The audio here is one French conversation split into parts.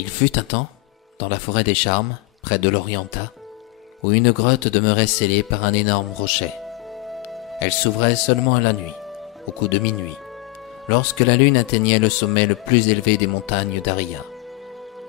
Il fut un temps, dans la forêt des Charmes, près de l'Orienta, où une grotte demeurait scellée par un énorme rocher. Elle s'ouvrait seulement à la nuit, au coup de minuit, lorsque la lune atteignait le sommet le plus élevé des montagnes d'Aria,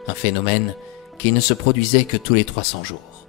un phénomène qui ne se produisait que tous les 300 jours.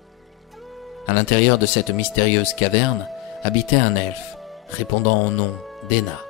À l'intérieur de cette mystérieuse caverne habitait un elfe, répondant au nom d'Ena.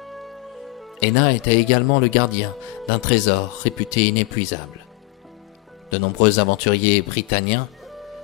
Ena était également le gardien d'un trésor réputé inépuisable. De nombreux aventuriers britanniens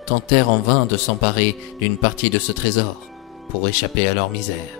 tentèrent en vain de s'emparer d'une partie de ce trésor pour échapper à leur misère.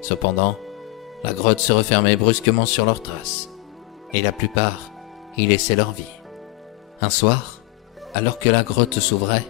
Cependant, la grotte se refermait brusquement sur leurs traces, et la plupart y laissaient leur vie. Un soir, alors que la grotte s'ouvrait,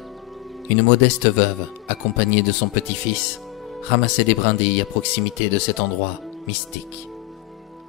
une modeste veuve, accompagnée de son petit-fils, ramassait des brindilles à proximité de cet endroit mystique.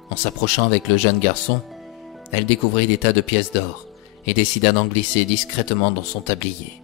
En s'approchant avec le jeune garçon, elle découvrit des tas de pièces d'or et décida d'en glisser discrètement dans son tablier.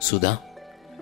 Soudain,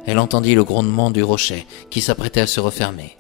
elle entendit le grondement du rocher qui s'apprêtait à se refermer.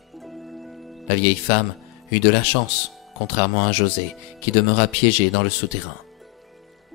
La vieille femme eut de la chance, contrairement à José, qui demeura piégé dans le souterrain.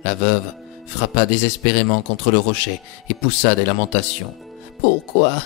La veuve frappa désespérément contre le rocher et poussa des lamentations. « Pourquoi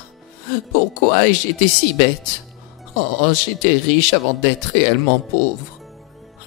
ai-je été si bête? Oh, j'étais riche avant d'être réellement pauvre.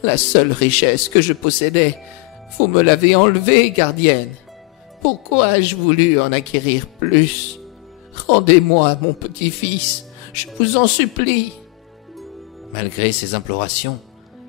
La seule richesse que je possédais, vous me l'avez enlevée, gardienne. Pourquoi ai-je voulu en acquérir plus? Rendez-moi mon petit-fils, je vous en supplie. » Malgré ses implorations,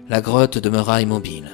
la grotte demeura immobile.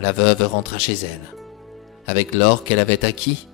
La veuve rentra chez elle. Avec l'or qu'elle avait acquis,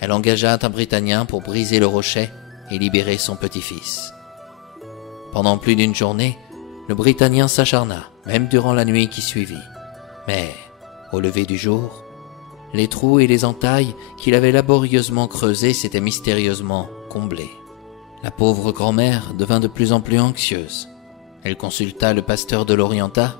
elle engagea un Britannicien pour briser le rocher et libérer son petit-fils. Pendant plus d'une journée, le Britannicien s'acharna, même durant la nuit qui suivit. Mais, au lever du jour, les trous et les entailles qu'il avait laborieusement creusés s'étaient mystérieusement comblés. La pauvre grand-mère devint de plus en plus anxieuse. Elle consulta le pasteur de l'Orienta,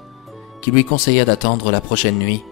qui lui conseilla d'attendre la prochaine nuit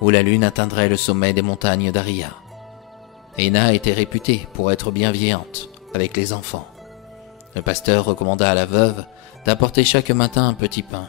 où la lune atteindrait le sommet des montagnes d'Aria. Ena était réputée pour être bienveillante avec les enfants. Le pasteur recommanda à la veuve d'apporter chaque matin un petit pain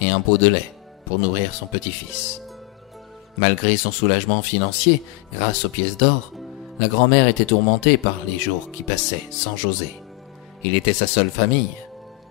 et un pot de lait pour nourrir son petit-fils. Malgré son soulagement financier grâce aux pièces d'or, la grand-mère était tourmentée par les jours qui passaient sans José. Il était sa seule famille.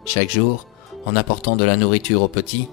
Chaque jour, en apportant de la nourriture au petit,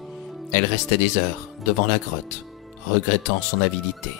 elle restait des heures devant la grotte, regrettant son avidité.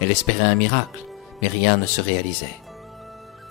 Elle espérait un miracle, mais rien ne se réalisait.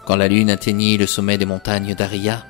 Quand la lune atteignit le sommet des montagnes d'Aria,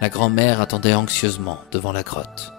la grand-mère attendait anxieusement devant la grotte.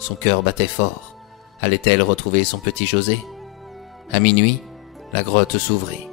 Son cœur battait fort. Allait-elle retrouver son petit José? À minuit, la grotte s'ouvrit.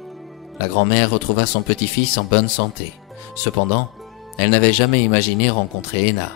La grand-mère retrouva son petit-fils en bonne santé. Cependant, elle n'avait jamais imaginé rencontrer Ena,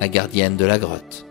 la gardienne de la grotte.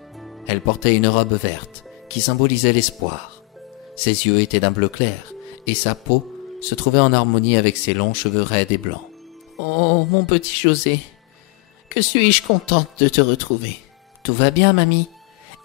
Elle portait une robe verte qui symbolisait l'espoir. Ses yeux étaient d'un bleu clair et sa peau se trouvait en harmonie avec ses longs cheveux raides et blancs. « Oh, mon petit José, que suis-je contente de te retrouver. Tout va bien, mamie.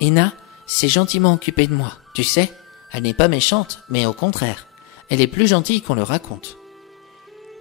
Ena s'est gentiment occupée de moi, tu sais. Elle n'est pas méchante, mais au contraire, elle est plus gentille qu'on le raconte. »«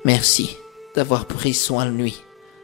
Merci d'avoir pris soin de lui, »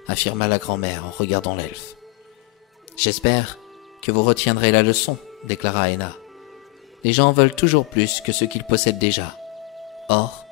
affirma la grand-mère en regardant l'elfe. « J'espère que vous retiendrez la leçon, » déclara Ena. « Les gens veulent toujours plus que ce qu'ils possèdent déjà. Or,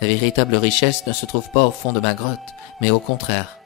la véritable richesse ne se trouve pas au fond de ma grotte, mais au contraire.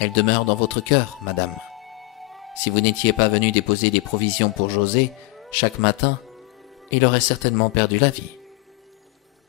Elle demeure dans votre cœur, madame. Si vous n'étiez pas venu déposer des provisions pour José chaque matin, il aurait certainement perdu la vie. »«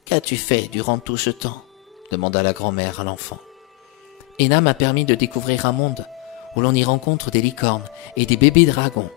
Qu'as-tu fait durant tout ce temps ?» demanda la grand-mère à l'enfant. « Ena m'a permis de découvrir un monde où l'on y rencontre des licornes et des bébés dragons.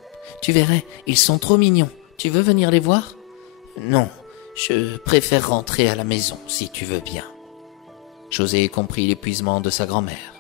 Tu verrais, ils sont trop mignons. Tu veux venir les voir ? » ?»« Non, je préfère rentrer à la maison, si tu veux bien. » José comprit l'épuisement de sa grand-mère.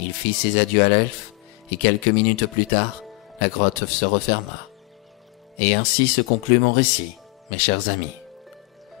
Il fit ses adieux à l'elfe, et quelques minutes plus tard, la grotte se referma. Et ainsi se conclut mon récit, mes chers amis.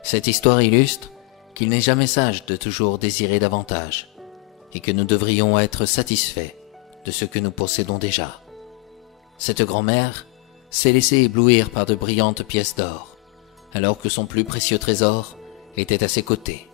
Cette histoire illustre qu'il n'est jamais sage de toujours désirer davantage, et que nous devrions être satisfaits de ce que nous possédons déjà. Cette grand-mère s'est laissée éblouir par de brillantes pièces d'or, alors que son plus précieux trésor était à ses côtés.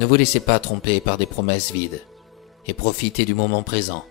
Ne vous laissez pas tromper par des promesses vides, et profitez du moment présent,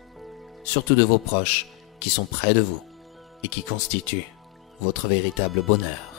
surtout de vos proches qui sont près de vous et qui constituent votre véritable bonheur.